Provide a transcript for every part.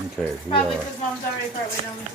Okay, here Probably are. because Mom's already partway done with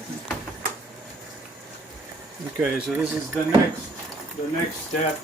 this. Okay, so this is the next step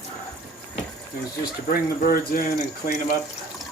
is just to bring the birds in and clean them up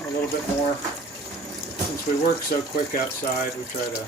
a little bit more. Since we work so quick outside, we try to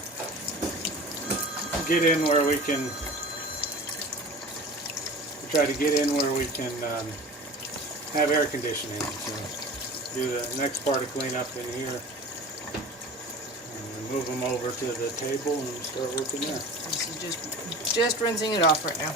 get in where we can. Have air conditioning. So do the next part of cleanup in here, and move them over to the table and start working there. This is just rinsing it off right now.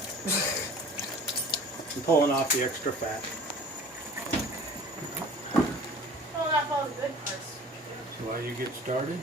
And pulling off the extra fat. Pulling off all the good parts. So while you get started,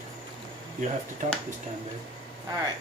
you have to talk this time, babe. Alright.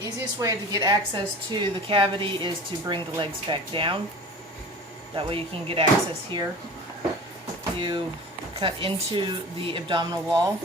Easiest way to get access to the cavity is to bring the legs back down. That way you can get access here. You cut into the abdominal wall,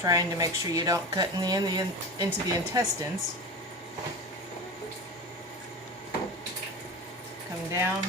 trying to make sure you don't cut into the intestines. Come down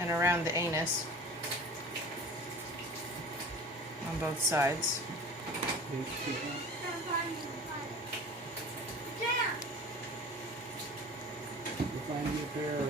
and around the anus on both sides. Find you a pair, or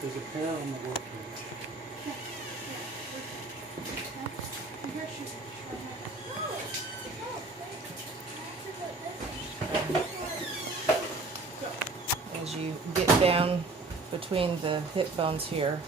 there's a pair on the workbench. As you get down between the hip bones here,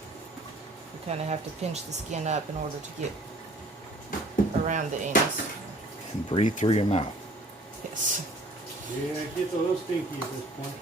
you kind of have to pinch the skin up in order to get around the anus. And breathe through your mouth. Yes. Yeah, it gets a little stinky at this point.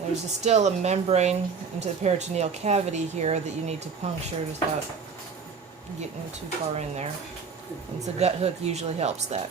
There's still a membrane into the peritoneal cavity here that you need to puncture without getting too far in there. And the gut hook usually helps that.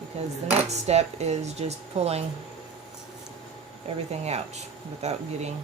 Because the next step is just pulling everything out without getting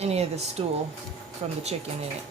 any of the stool from the chicken in it.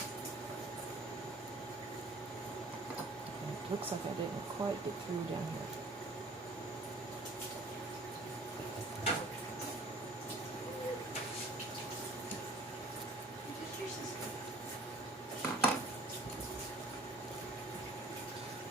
It looks like I didn't quite get through down here.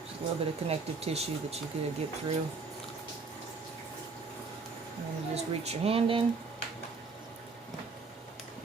Just a little bit of connective tissue that you could get through. And then you just reach your hand in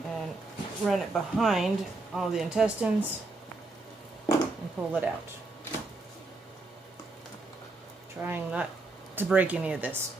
and run it behind all the intestines and pull it out. Trying not to break any of this.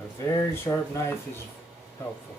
A very sharp knife is helpful.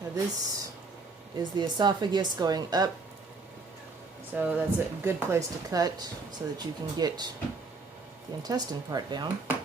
Now this is the esophagus going up, so that's a good place to cut so that you can get the intestine part down. And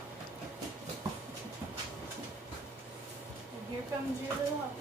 here comes your little hopper.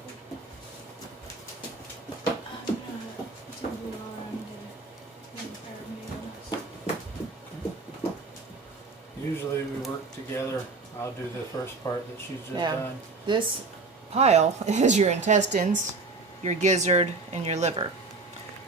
Usually we work together. I'll do the first part that she's just done. This pile is your intestines, your gizzard, and your liver.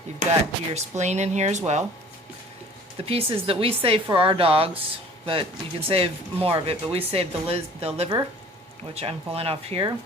You've got your spleen in here as well. The pieces that we save for our dogs, but you can save more of it, but we save the liver, which I'm pulling off here.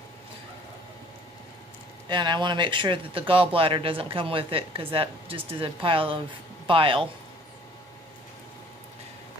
And I want to make sure that the gallbladder doesn't come with it, because that just is a pile of bile.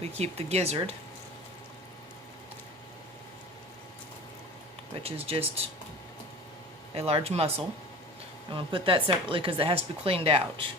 We keep the gizzard, which is just a large muscle. I'm going to put that separately because it has to be cleaned out.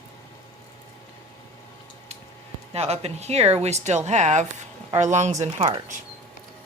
Now up in here we still have our lungs and heart.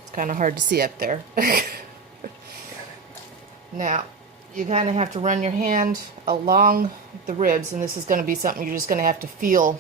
It's kind of hard to see up there. Now you kind of have to run your hand along the ribs, and this is going to be something you're just going to have to feel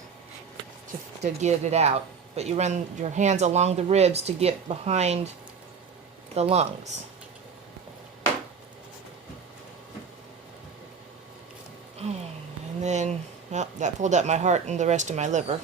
to get it out. But you run your hands along the ribs to get behind the lungs. And then, well, that pulled out my heart and the rest of my liver.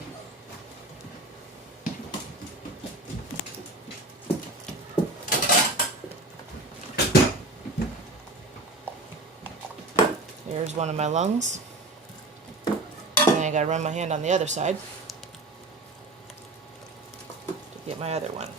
Here's one of my lungs. And then I gotta run my hand on the other side to get my other one.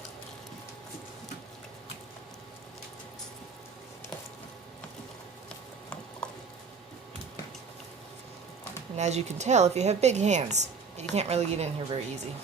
And as you can tell, if you have big hands, you can't really get in here very easy.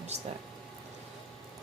There's that.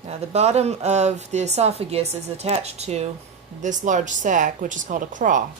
Now the bottom of the esophagus is attached to this large sac, which is called a craw.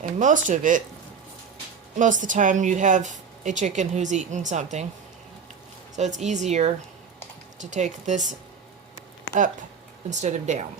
And most of the time you have a chicken who's eaten something. So it's easier to take this up instead of down.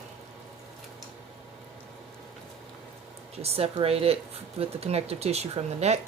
Just separate it with the connective tissue from the neck.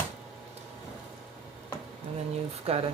And then you've got to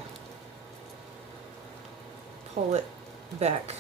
pull it back.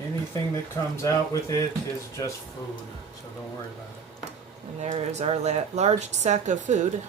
Anything that comes out with it is just food, so don't worry about it. And there is our large sack of food.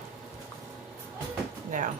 Now,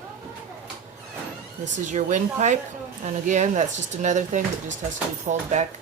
this is your windpipe, and again, that's just another thing that just has to be pulled back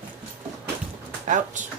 out.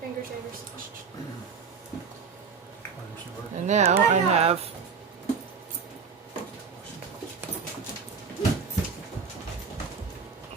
Finger shavers. And now I have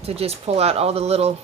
to just pull out all the little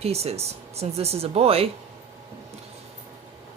pieces. Since this is a boy,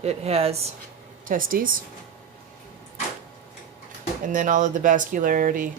it has testes, and then all of the vascularity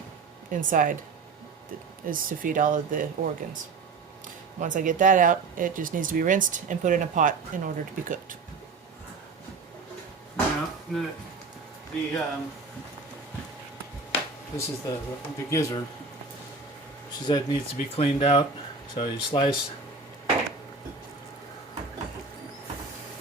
inside is to feed all of the organs. Once I get that out, it just needs to be rinsed and put in a pot in order to be cooked. Now, this is the gizzard. She said it needs to be cleaned out, so you slice.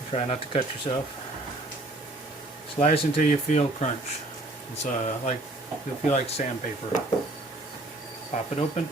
Try not to cut yourself. Slice until you feel crunch. It's like you'll feel like sandpaper. Pop it open.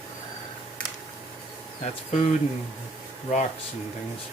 That's food and rocks and things.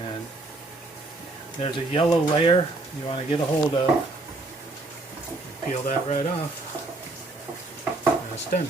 And there's a yellow layer you want to get a hold of. Peel that right off. And it's done.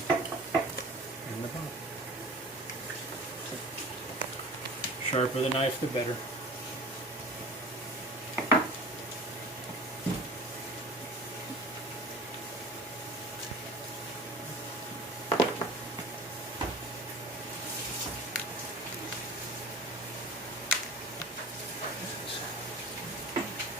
In the bottom. Sharper the knife, the better.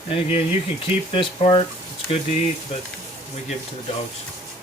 And again, you can keep this part. It's good to eat, but we give it to the dogs.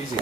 Easy.